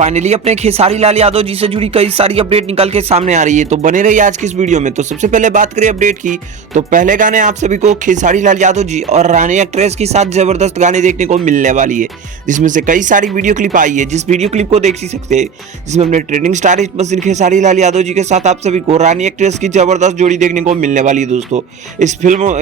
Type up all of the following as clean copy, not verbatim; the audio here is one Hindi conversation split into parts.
फाइनली अपने खेसारी लाल यादव जी से जुड़ी कई सारी अपडेट निकल के सामने आ रही है, तो बने रहिए आज की इस वीडियो में। तो सबसे पहले बात करें अपडेट की, तो पहले गाने आप सभी को खेसारी लाल यादव जी और रानी एक्ट्रेस के साथ जबरदस्त गाने देखने को मिलने वाली है, जिसमें से कई सारी वीडियो क्लिप आई है, जिस वीडियो क्लिप को देख ही सकते हैं, जिसमें अपने trending star hit machine Khesari Lal Yadav ji के साथ आप सभी को रानी एक्ट्रेस की जबरदस्त जोड़ी देखने को मिलने वाली है। दोस्तों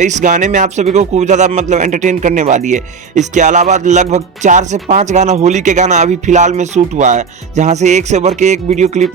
इस गाने में आप सभी को खूब ज्यादा एंटरटेन करने वाली है। इसके अलावा लगभग 4 से 5 गाना होली के गाना अभी फिलहाल में शूट हुआ है, जहां से एक से बढ़ के एक वीडियो क्लिप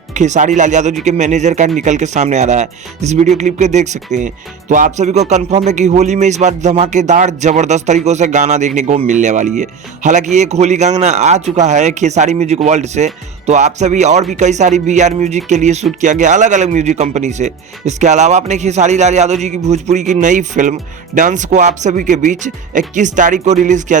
खेसारी लाल यादव जी के मैनेजर का निकल के सामने आ रहा है, जिस वीडियो क्लिप के देख सकते हैं। तो आप सभी को कंफर्म है कि होली में इस बार धमाकेदार जबरदस्त तरीकों से गाना देखने को मिलने वाली है। हालांकि एक होली गाना आ चुका है खेसारी म्यूजिक वर्ल्ड से, तो आप सभी और भी कई सारी VR म्यूजिक के लिए शूट किया गया अलग अलग म्यूजिक कंपनी से। इसके अलावा अपने खेसारी लाल यादव जी की भोजपुरी की नई फिल्म डांस को आप सभी के बीच 21 तारीख को रिलीज किया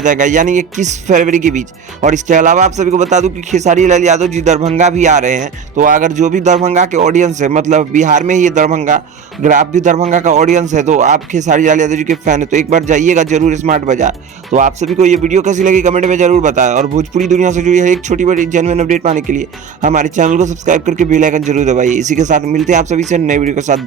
जाएगा, यानी 21 फरवरी के बीच। और इसके अलावा आप सभी को बता दूं कि खेसारी लाल यादव जी दरभंगा भी आ रहे हैं, तो अगर जो भी दरभंगा के ऑडियंस है, मतलब बिहार में ही ये दरभंगा, अगर आप भी दरभंगा का ऑडियंस है तो आप खेसारी लाल यादव जी के फैन है तो एक बार जाइएगा जरूर स्मार्ट बाजार। तो आप सभी को ये वीडियो कैसी लगी कमेंट में जरूर बताएं, और भोजपुरी दुनिया से जुड़ी हर एक छोटी बड़ी जेन्युइन अपडेट पाने के लिए हमारे चैनल को सब्सक्राइब करके बेल आइकन जरूर दबाइए। इसी के साथ मिलते हैं आप सभी से नए वीडियो के साथ।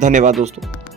धन्यवाद दोस्तों।